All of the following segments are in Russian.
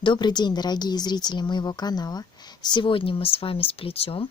Добрый день, дорогие зрители моего канала! Сегодня мы с вами сплетем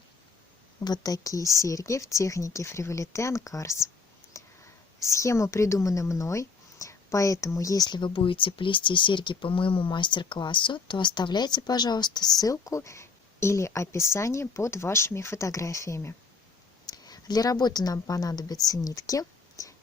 вот такие серьги в технике фриволите анкарс. Схема придумана мной, поэтому если вы будете плести серьги по моему мастер-классу, то оставляйте, пожалуйста, ссылку или описание под вашими фотографиями. Для работы нам понадобятся нитки.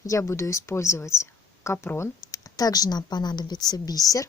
Я буду использовать капрон. Также нам понадобится бисер.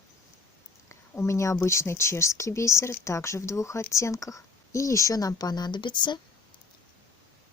У меня обычный чешский бисер, также в двух оттенках. И еще нам понадобится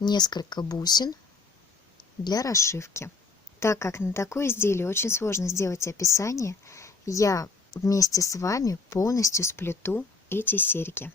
несколько бусин для расшивки. Так как на такое изделие очень сложно сделать описание, я вместе с вами полностью сплету эти серьги.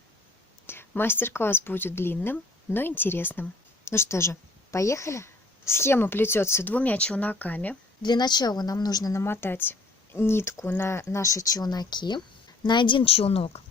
Мастер-класс будет длинным, но интересным. Ну что же, поехали? Схема плетется двумя челноками. Для начала нам нужно намотать нитку на наши челноки. На один челнок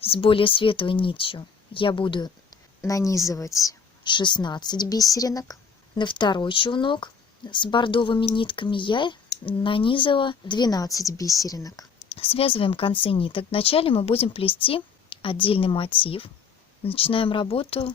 с более светлой нитью я буду нанизывать 16 бисеринок. На второй челнок с бордовыми нитками я нанизала 12 бисеринок. Связываем концы ниток. Вначале мы будем плести отдельный мотив. Начинаем работу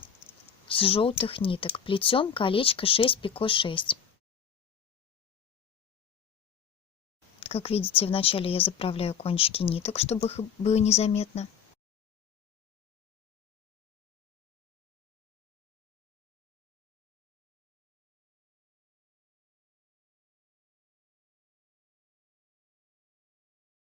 с желтых ниток. Плетем колечко 6 пико 6. Как видите, вначале я заправляю кончики ниток, чтобы их было незаметно.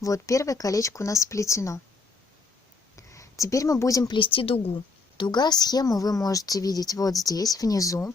Вот первое колечко у нас сплетено. Теперь мы будем плести дугу. Дуга, схему вы можете видеть вот здесь, внизу.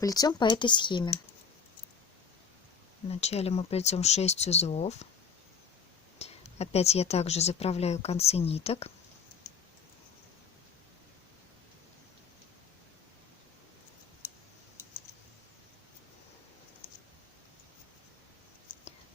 Плетем по этой схеме. Вначале мы плетем 6 узлов. Опять я также заправляю концы ниток.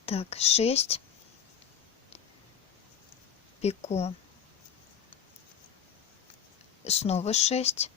Так, 6 пико, снова 6,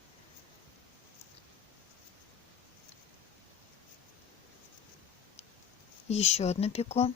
еще одно пико,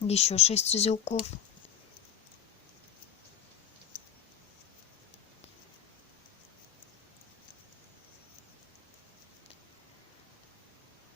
еще 6 узелков,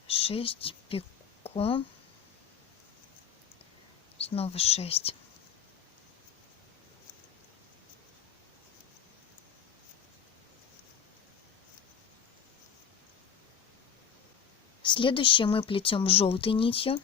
шесть пико, снова 6. Следующее мы плетем желтой нитью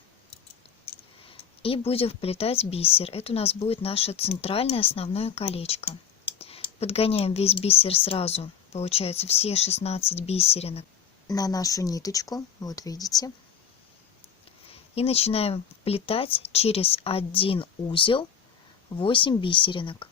и будем вплетать бисер. Это у нас будет наше центральное основное колечко. Подгоняем весь бисер сразу, получается все 16 бисеринок на нашу ниточку, вот видите. И начинаем вплетать через один узел 8 бисеринок.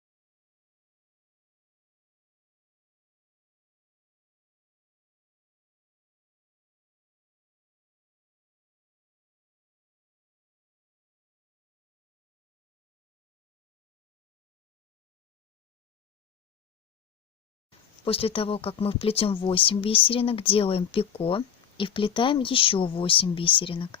После того, как мы вплетем 8 бисеринок, делаем пико и вплетаем еще 8 бисеринок.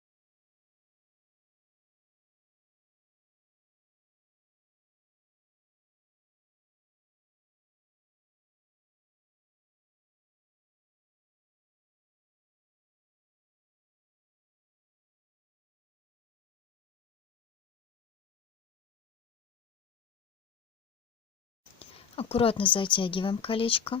Аккуратно затягиваем колечко.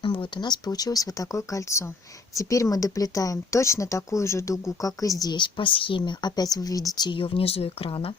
Вот у нас получилось вот такое кольцо. Теперь мы доплетаем точно такую же дугу, как и здесь, по схеме. Опять вы видите ее внизу экрана.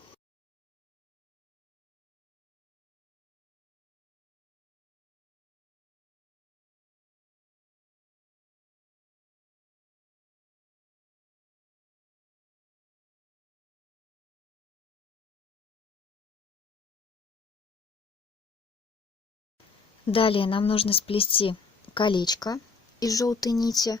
Далее нам нужно сплести колечко из желтой нити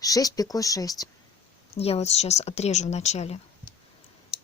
6 пико 6. Я вот сейчас отрежу вначале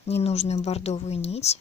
ненужную бордовую нить.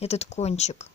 Этот кончик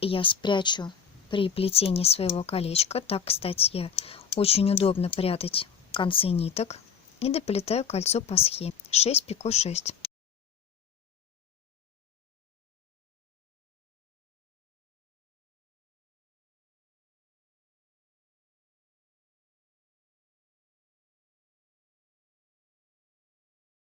я спрячу при плетении своего колечка. Так, кстати, очень удобно прятать концы ниток. И доплетаю кольцо по схеме 6 пико 6.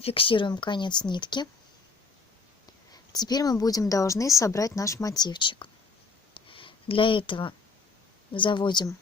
Фиксируем конец нитки. Теперь мы будем должны собрать наш мотивчик. Для этого заводим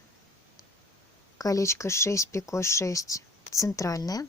колечко 6 пико 6 в центральное,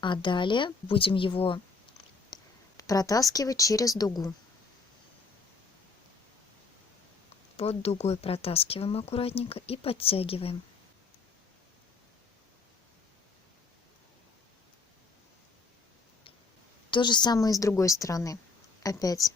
а далее будем его протаскивать через дугу. Под дугой протаскиваем аккуратненько и подтягиваем. То же самое и с другой стороны. Опять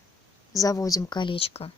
заводим колечко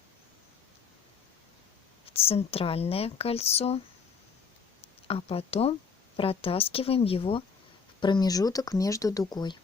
в центральное кольцо, а потом протаскиваем его в промежуток между дугой.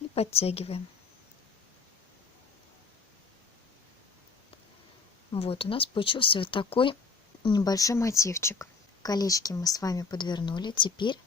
И подтягиваем. Вот у нас получился вот такой небольшой мотивчик. Колечки мы с вами подвернули. Теперь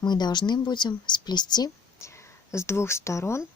мы должны будем сплести с двух сторон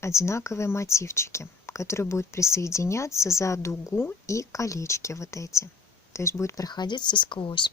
одинаковые мотивчики, которые будут присоединяться за дугу и колечки вот эти. То есть будет проходиться сквозь.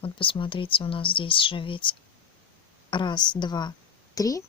Вот посмотрите, у нас здесь же ведь 1, 2, 3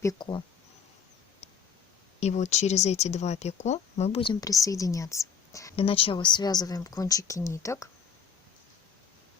пико. И вот через эти 2 пико мы будем присоединяться. Для начала связываем кончики ниток.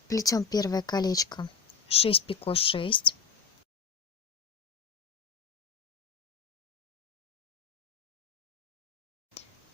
Плетем первое колечко 6 пико 6.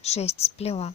Сплела.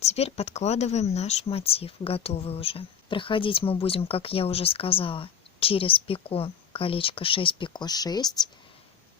Теперь подкладываем наш мотив, готовый уже. Проходить мы будем, как я уже сказала, через пико колечко 6 пико 6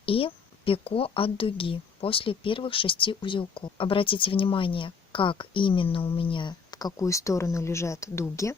и пико от дуги после первых 6 узелков. Обратите внимание, как именно у меня, в какую сторону лежат дуги,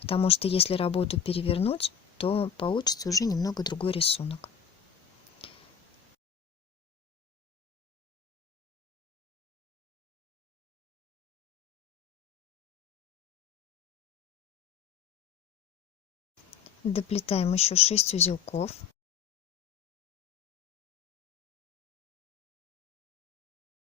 потому что если работу перевернуть, то получится уже немного другой рисунок. Доплетаем еще 6 узелков.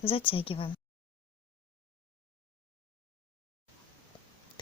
Затягиваем.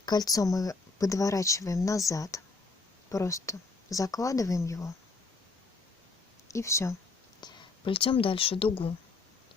Кольцо мы подворачиваем назад, просто закладываем его и все. Плетем дальше дугу,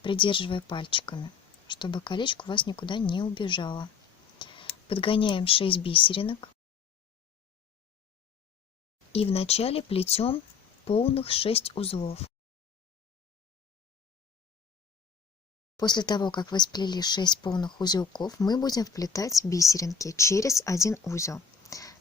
придерживая пальчиками, чтобы колечко у вас никуда не убежало. Подгоняем 6 бисеринок и вначале плетем полных 6 узлов. После того, как вы сплели 6 полных узелков, мы будем вплетать бисеринки через один узел.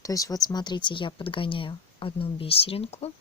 То есть вот смотрите, я подгоняю одну бисеринку,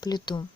плету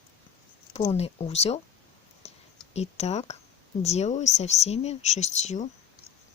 полный узел и так делаю со всеми 6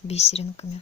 бисеринками.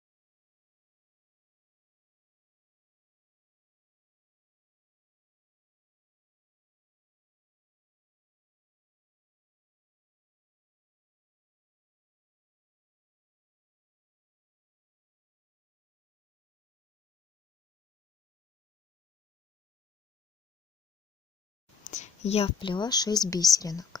я вплела 6 бисеринок.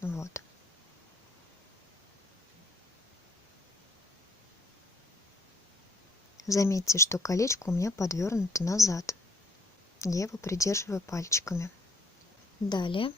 Вот. Заметьте, что колечко у меня подвернуто назад. Я его придерживаю пальчиками. Далее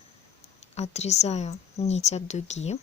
отрезаю нить от дуги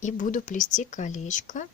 и буду плести колечко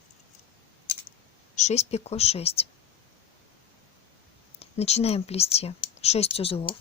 6 пико 6. Начинаем плести 6 узлов.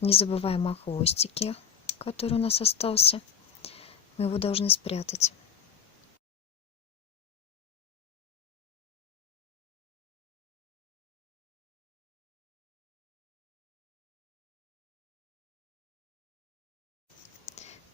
Не забываем о хвостике, который у нас остался. Мы его должны спрятать.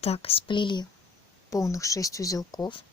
Так, сплели полных 6 узелков.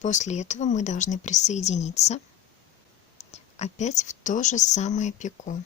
После этого мы должны присоединиться опять в то же самое пико.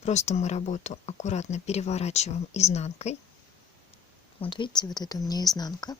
Просто мы работу аккуратно переворачиваем изнанкой. Вот видите, вот это у меня изнанка.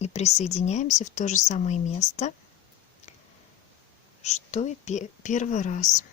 И присоединяемся в то же самое место, что и первый раз.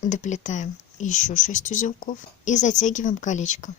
Доплетаем еще 6 узелков и затягиваем колечко.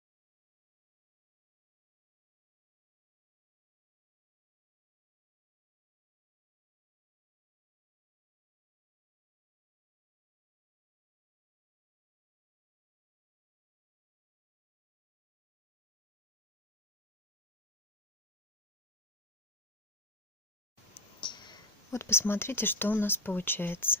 Вот посмотрите, что у нас получается.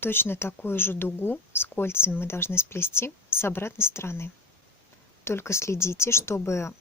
Точно такую же дугу с кольцами мы должны сплести с обратной стороны. Только следите, чтобы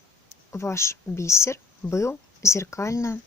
ваш бисер был зеркально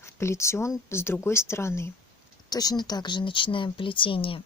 вплетен с другой стороны. Точно так же начинаем плетение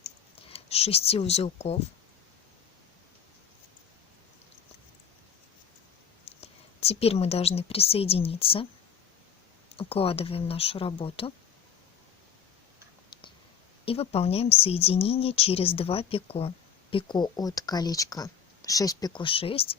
с 6 узелков. Теперь мы должны присоединиться. Укладываем нашу работу и выполняем соединение через 2 пико. Пико от колечка 6 пико 6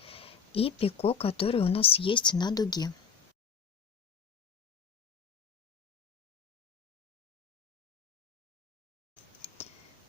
и пико, который у нас есть на дуге.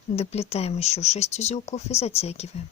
Доплетаем еще 6 узелков и затягиваем.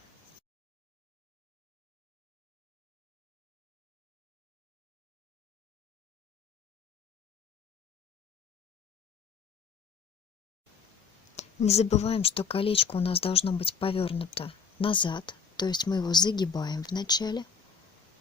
Не забываем, что колечко у нас должно быть повернуто назад, то есть мы его загибаем в начале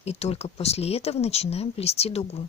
и только после этого начинаем плести дугу.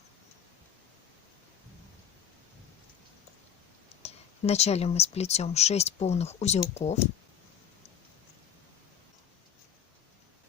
Вначале мы сплетем 6 полных узелков.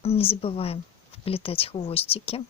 Не забываем вплетать хвостики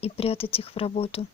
и прятать их в работу.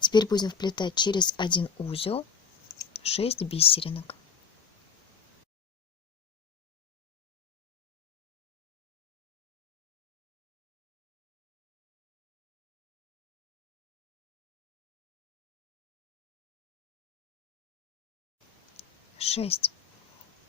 Теперь будем вплетать через один узел 6 бисеринок.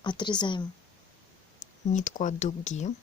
Отрезаем нитку от дуги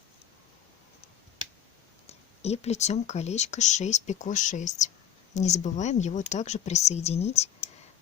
и плетем колечко 6 пико 6. Не забываем его также присоединить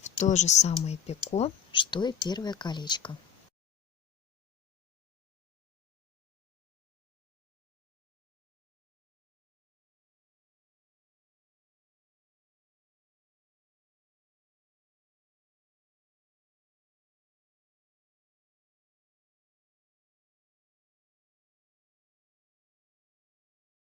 в то же самое пико, что и первое колечко.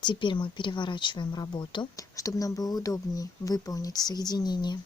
Теперь мы переворачиваем работу, чтобы нам было удобнее выполнить соединение.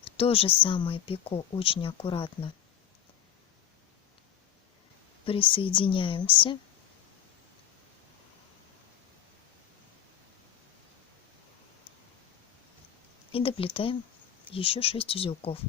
В то же самое пико очень аккуратно присоединяемся. И доплетаем еще 6 узелков.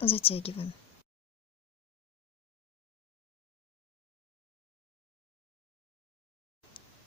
Затягиваем.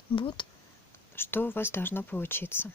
Вот что у вас должно получиться.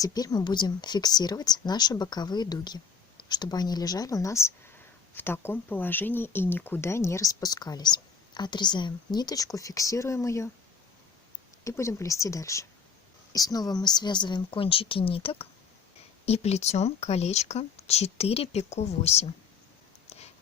Теперь мы будем фиксировать наши боковые дуги, чтобы они лежали у нас в таком положении и никуда не распускались. Отрезаем ниточку, фиксируем ее и будем плести дальше. И снова мы связываем кончики ниток и плетем колечко 4 пико 8.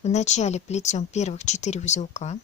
Вначале плетем первых 4 узелка.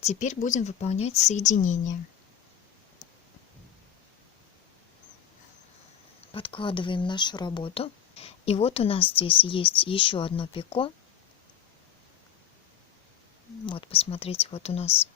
Теперь будем выполнять соединение. Подкладываем нашу работу. И вот у нас здесь есть еще одно пико. Вот, посмотрите, вот у нас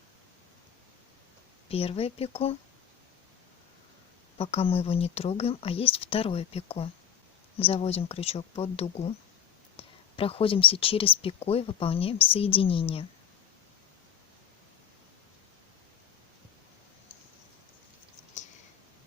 первое пико. Пока мы его не трогаем, а есть второе пико. Заводим крючок под дугу. Проходимся через пико и выполняем соединение.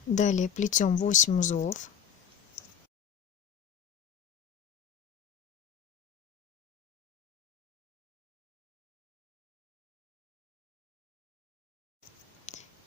Далее плетем 8 узлов.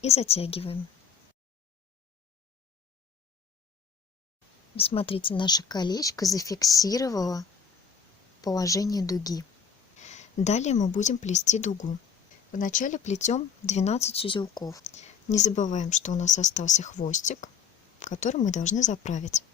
И затягиваем. Смотрите, наше колечко зафиксировало положение дуги. Далее мы будем плести дугу. Вначале плетем 12 узелков. Не забываем, что у нас остался хвостик, который мы должны заправить.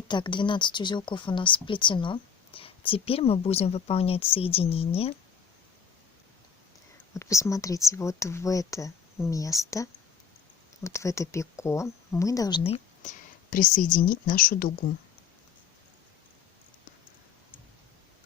Итак, 12 узелков у нас сплетено. Теперь мы будем выполнять соединение. Вот посмотрите, вот в это место, вот в это пико мы должны присоединить нашу дугу.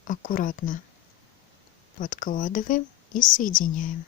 Аккуратно подкладываем и соединяем.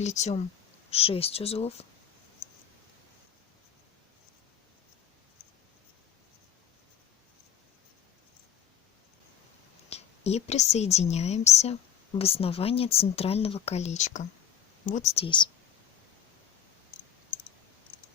Плетем 6 узлов. И присоединяемся в основание центрального колечка. Вот здесь.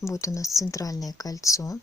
Вот у нас центральное кольцо.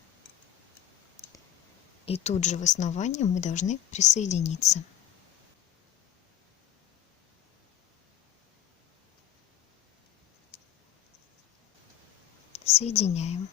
И тут же в основании мы должны присоединиться. Соединяем.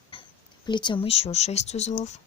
Плетем еще 6 узлов.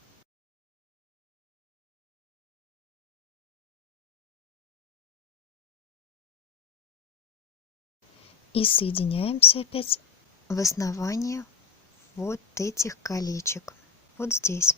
И соединяемся опять в основании вот этих колечек. Вот здесь.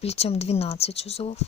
Плетем 12 узлов.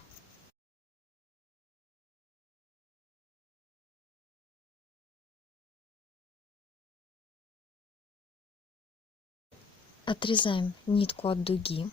Отрезаем нитку от дуги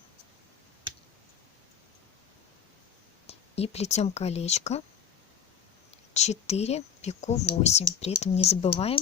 и плетем колечко 4 пико 8. При этом не забываем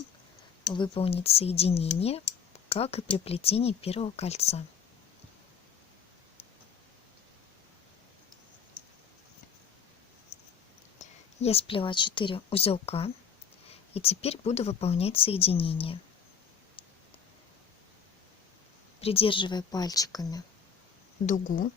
выполнить соединение, как и при плетении первого кольца. Я сплела 4 узелка и теперь буду выполнять соединение. Придерживая пальчиками дугу,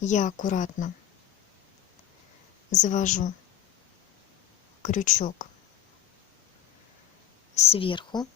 я аккуратно завожу крючок сверху.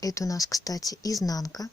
Это у нас, кстати, изнанка.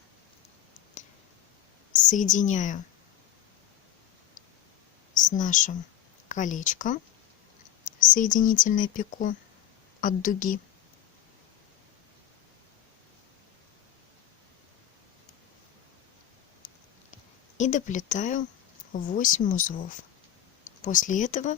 Соединяю с нашим колечком соединительное пико от дуги. И доплетаю 8 узлов. После этого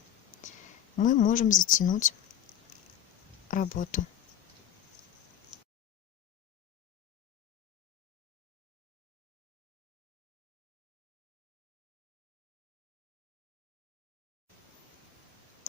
мы можем затянуть работу.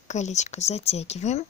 Колечко затягиваем,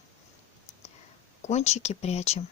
кончики прячем.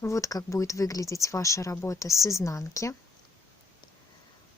Вот как будет выглядеть ваша работа с изнанки.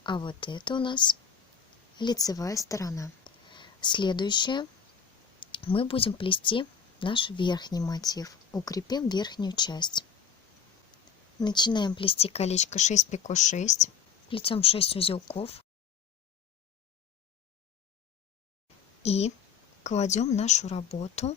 А вот это у нас лицевая сторона. Следующее, мы будем плести наш верхний мотив. Укрепим верхнюю часть. Начинаем плести колечко 6 пико 6. Плетем 6 узелков. И кладем нашу работу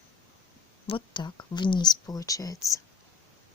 вот так, вниз получается,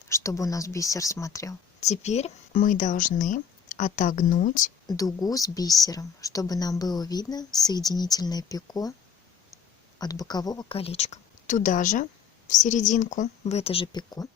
чтобы у нас бисер смотрел. Теперь мы должны отогнуть дугу с бисером, чтобы нам было видно соединительное пико от бокового колечка. Туда же, в серединку, в это же пико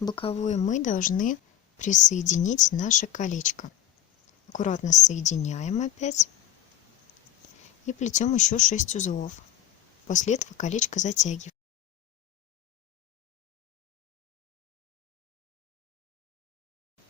боковое, мы должны присоединить наше колечко. Аккуратно соединяем опять и плетем еще 6 узлов. После этого колечко затягиваем.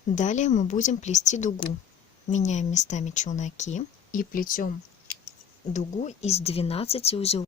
Далее мы будем плести дугу. Меняем местами челноки и плетем дугу из 12 узелков.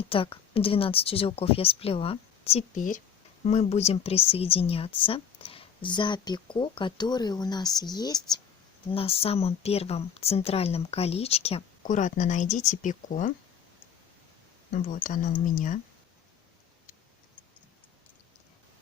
Итак, 12 узелков я сплела. Теперь мы будем присоединяться за пико, который у нас есть на самом первом центральном колечке. Аккуратно найдите пико. Вот оно у меня.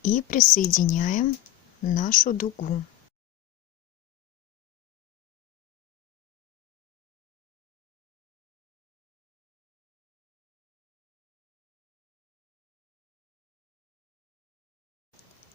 И присоединяем нашу дугу.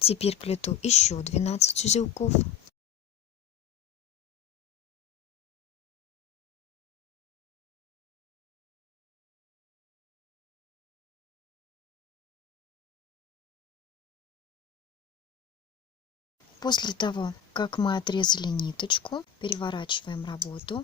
Теперь плету еще 12 узелков. После того, как мы отрезали ниточку, переворачиваем работу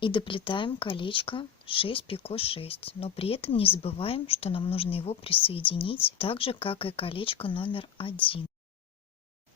и доплетаем колечко 6 пико 6. Но при этом не забываем, что нам нужно его присоединить так же, как и колечко номер 1.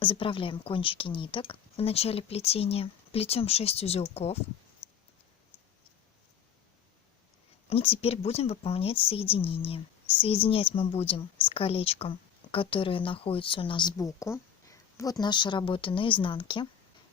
Заправляем кончики ниток в начале плетения, плетем 6 узелков. И теперь будем выполнять соединение. Соединять мы будем с колечком, которое находится у нас сбоку. Вот наша работа на изнанке.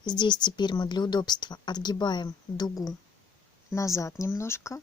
Здесь теперь мы для удобства отгибаем дугу назад немножко,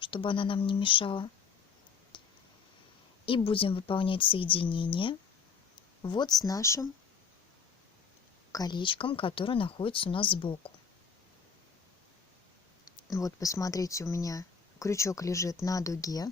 чтобы она нам не мешала. И будем выполнять соединение вот с нашим колечком, которое находится у нас сбоку. Вот, посмотрите, у меня крючок лежит на дуге.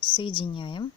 Соединяем.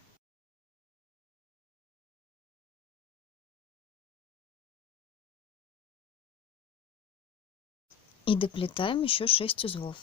И доплетаем еще 6 узлов.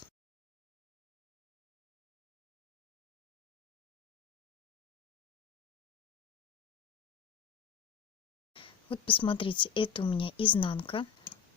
Вот посмотрите, это у меня изнанка,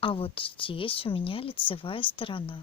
а вот здесь у меня лицевая сторона.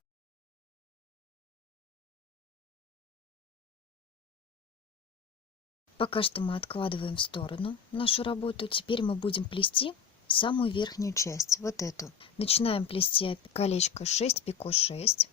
Пока что мы откладываем в сторону нашу работу. Теперь мы будем плести самую верхнюю часть, вот эту. Начинаем плести колечко 6 пико 6.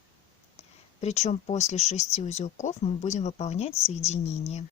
Причем после 6 узелков мы будем выполнять соединение.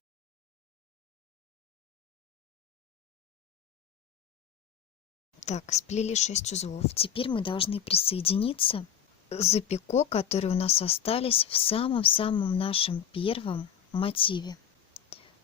Так, сплели 6 узлов. Теперь мы должны присоединиться за пико, которые у нас остались в самом-самом нашем первом мотиве.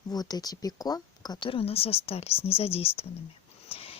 Вот эти пико, которые у нас остались незадействованными.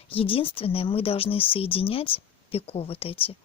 Единственное, мы должны соединять пико вот эти,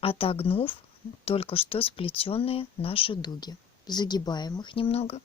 отогнув только что сплетенные наши дуги. Загибаем их немного,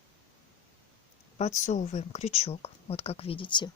подсовываем крючок, вот как видите.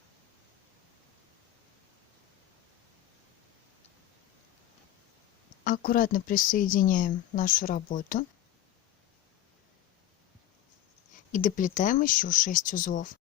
Аккуратно присоединяем нашу работу и доплетаем еще 6 узлов.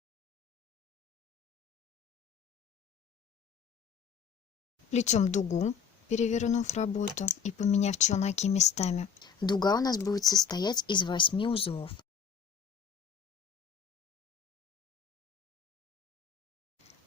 Плетем дугу, перевернув работу и поменяв челноки местами. Дуга у нас будет состоять из 8 узлов.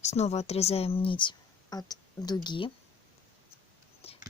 Снова отрезаем нить от дуги,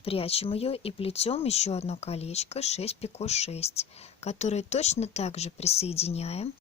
прячем ее и плетем еще одно колечко 6 пико 6, которые точно так же присоединяем.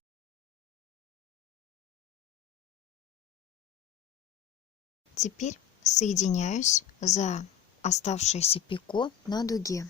Теперь соединяюсь за оставшееся пико на дуге.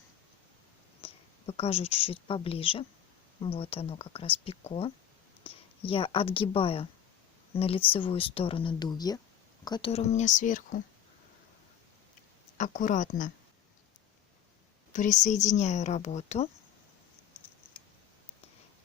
Покажу чуть-чуть поближе. Вот оно как раз пико. Я отгибаю на лицевую сторону дуги, которая у меня сверху. Аккуратно присоединяю работу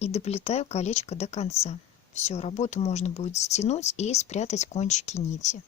и доплетаю колечко до конца. Все, работу можно будет стянуть и спрятать кончики нити.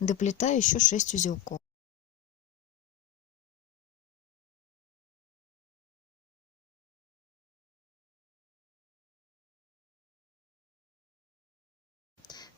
Доплетаю еще 6 узелков.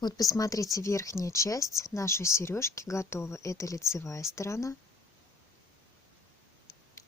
Вот посмотрите, верхняя часть нашей сережки готова. Это лицевая сторона,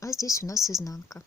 а здесь у нас изнанка.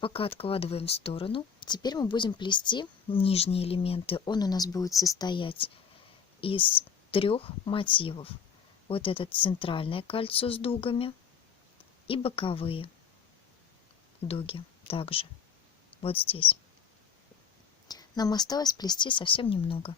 Пока откладываем в сторону. Теперь мы будем плести нижние элементы. Он у нас будет состоять из 3 мотивов. Вот это центральное кольцо с дугами и боковые дуги также. Вот здесь. Нам осталось плести совсем немного.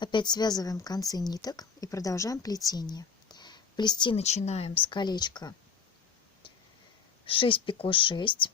Опять связываем концы ниток и продолжаем плетение. Плести начинаем с колечка 6 пико 6.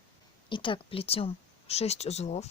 Итак, плетем 6 узлов.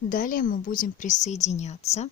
Далее мы будем присоединяться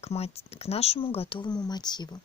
к нашему готовому мотиву.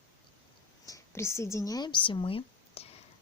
Присоединяемся мы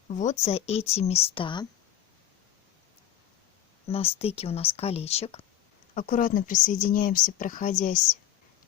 вот за эти места. На стыке у нас колечек. Аккуратно присоединяемся, проходясь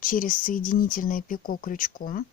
через соединительное пико крючком.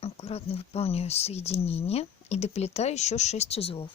Аккуратно выполняю соединение и доплетаю еще 6 узлов.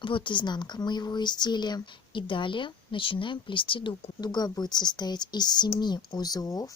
Вот изнанка моего изделия. И далее начинаем плести дугу. Дуга будет состоять из 7 узлов,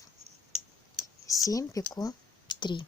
7 пико 3.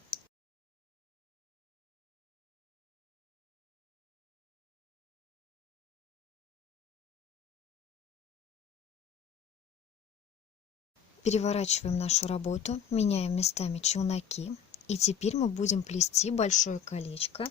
Переворачиваем нашу работу, меняем местами челноки. И теперь мы будем плести большое колечко,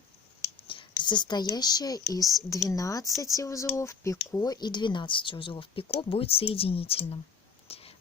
состоящее из 12 узлов пико и 12 узлов. Пико будет соединительным.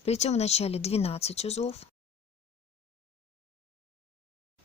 Плетем вначале 12 узлов.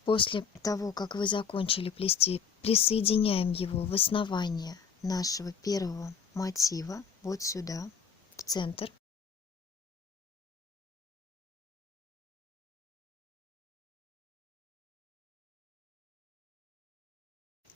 После того, как вы закончили плести, присоединяем его в основание нашего первого мотива, вот сюда, в центр.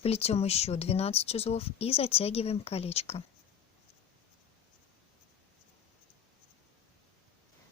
Плетем еще 12 узлов и затягиваем колечко.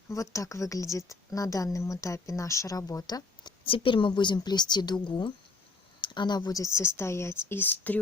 Вот так выглядит на данном этапе наша работа. Теперь мы будем плести дугу. Она будет состоять из 3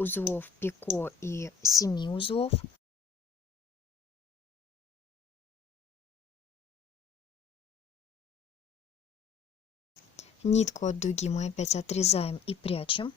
узлов пико и 7 узлов. Нитку от дуги мы опять отрезаем и прячем.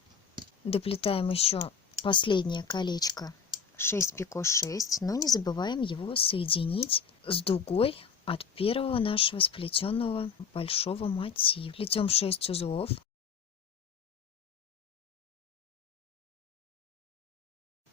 Доплетаем еще последнее колечко 6 пико 6, но не забываем его соединить с дугой от первого нашего сплетенного большого мотива. Плетем 6 узлов.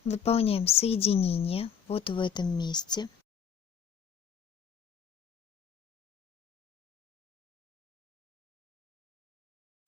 Выполняем соединение вот в этом месте.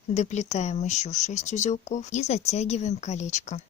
Доплетаем еще 6 узелков и затягиваем колечко.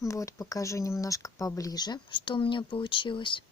Вот покажу немножко поближе, что у меня получилось.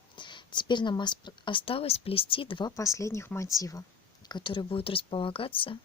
Теперь нам осталось сплести два последних мотива, которые будут располагаться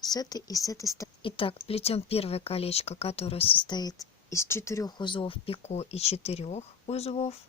с этой и с этой стороны. Итак, плетем первое колечко, которое состоит из 4 узлов пико и 4 узлов,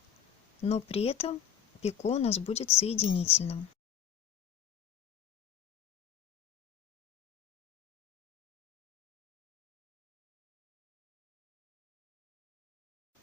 но при этом пико у нас будет соединительным.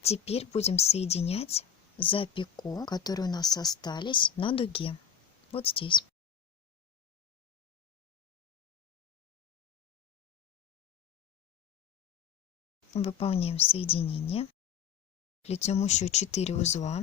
Теперь будем соединять за пико, которые у нас остались на дуге, вот здесь. Выполняем соединение, плетем еще 4 узла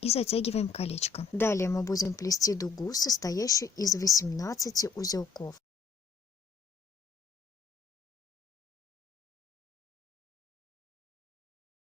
и затягиваем колечко. Далее мы будем плести дугу, состоящую из 18 узелков.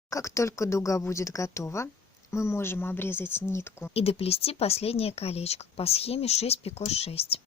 Как только дуга будет готова, мы можем обрезать нитку и доплести последнее колечко по схеме 6 пико 6.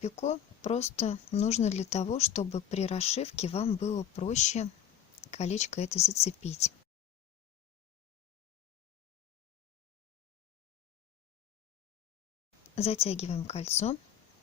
Пико просто нужно для того, чтобы при расшивке вам было проще колечко это зацепить. Затягиваем кольцо,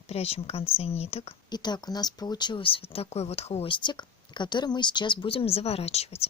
прячем концы ниток. Итак, у нас получился вот такой вот хвостик, который мы сейчас будем заворачивать.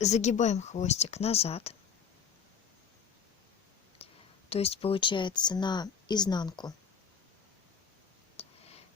Загибаем хвостик назад, то есть получается на изнанку.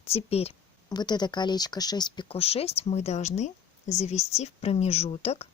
Теперь вот это колечко 6 пико 6 мы должны завести в промежуток,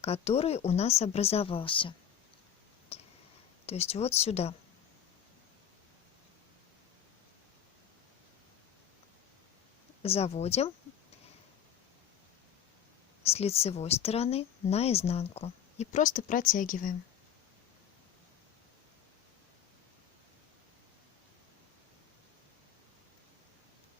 который у нас образовался. То есть вот сюда. Заводим с лицевой стороны на изнанку и просто протягиваем.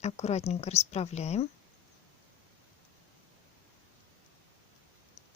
Аккуратненько расправляем.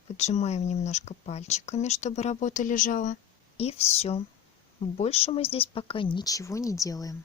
Поджимаем немножко пальчиками, чтобы работа лежала. И все. Больше мы здесь пока ничего не делаем.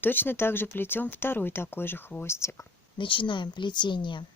Точно так же плетем второй такой же хвостик. Начинаем плетение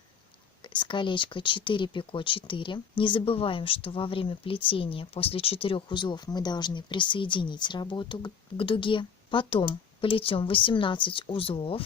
с колечка 4 пико 4. Не забываем, что во время плетения после 4 узлов мы должны присоединить работу к дуге. Потом плетем 18 узлов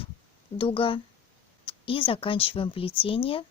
дуга и заканчиваем плетение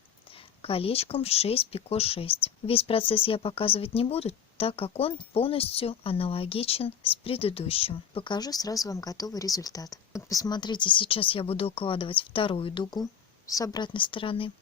колечком 6 пико 6. Весь процесс я показывать не буду, так как он полностью аналогичен с предыдущим. Покажу сразу вам готовый результат. Вот посмотрите, сейчас я буду укладывать вторую дугу с обратной стороны.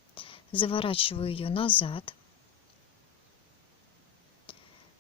Заворачиваю ее назад.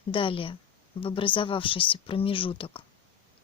Далее в образовавшийся промежуток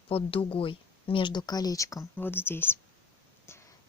под дугой между колечком, вот здесь,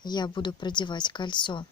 я буду продевать кольцо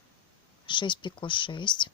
6 пико 6.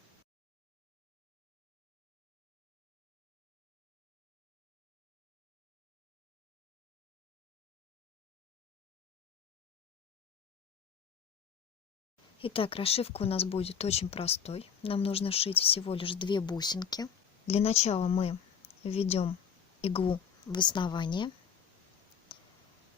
Итак, расшивка у нас будет очень простой. Нам нужно вшить всего лишь 2 бусинки. Для начала мы введем иглу в основание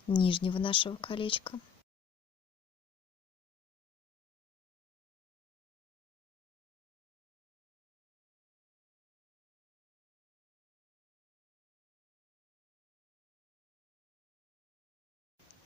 нижнего нашего колечка.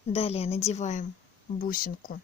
Далее надеваем бусинку.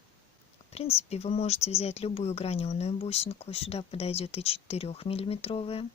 В принципе, вы можете взять любую граненую бусинку. Сюда подойдет и 4 миллиметровая.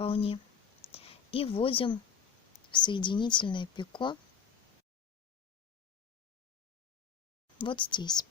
вполне. И вводим в соединительное пико вот здесь.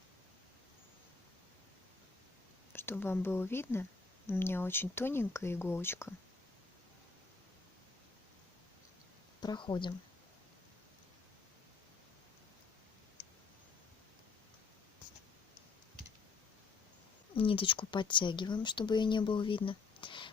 Чтобы вам было видно, у меня очень тоненькая иголочка. Проходим. Ниточку подтягиваем, чтобы ее не было видно.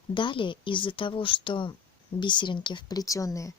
Далее, из-за того, что бисеринки вплетенные,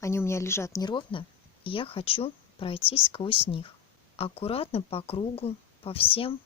они у меня лежат неровно, я хочу пройтись сквозь них. Аккуратно по кругу, по всем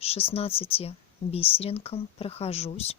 16 бисеринкам прохожусь.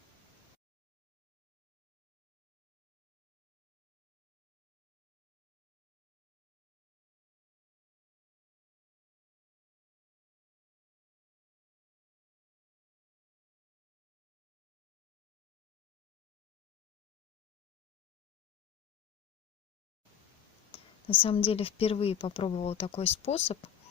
На самом деле впервые попробовала такой способ,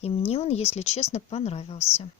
и мне он, если честно, понравился.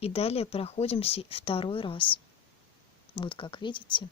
И далее проходимся второй раз. Вот как видите,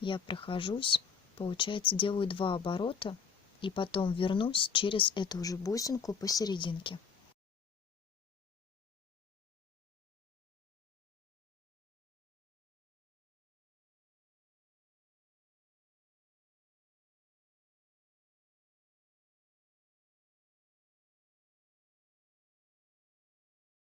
я прохожусь, получается, делаю 2 оборота, и потом вернусь через эту же бусинку посерединке.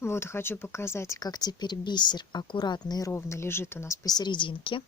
Вот хочу показать, как теперь бисер аккуратно и ровно лежит у нас посерединке.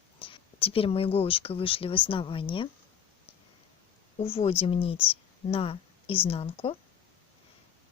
Теперь мы иголочкой вышли в основание. Уводим нить на изнанку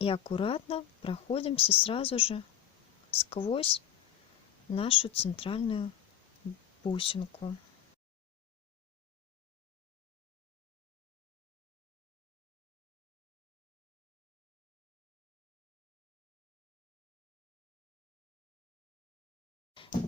и аккуратно проходимся сразу же сквозь нашу центральную бусинку.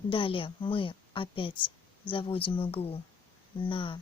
Далее мы опять заводим иглу на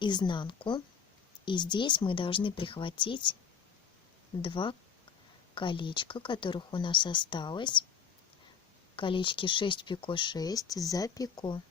изнанку, и здесь мы должны прихватить 2 колечка, которых у нас осталось. Колечки 6 пико 6 за пико.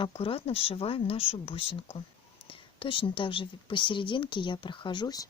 Аккуратно вшиваем нашу бусинку. Точно так же посерединке я прохожусь.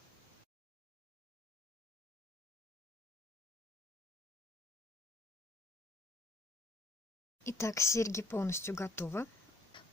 Итак, серьги полностью готовы.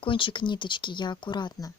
Кончик ниточки я аккуратно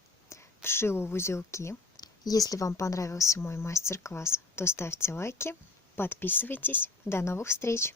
вшила в узелки. Если вам понравился мой мастер-класс, то ставьте лайки, подписывайтесь. До новых встреч!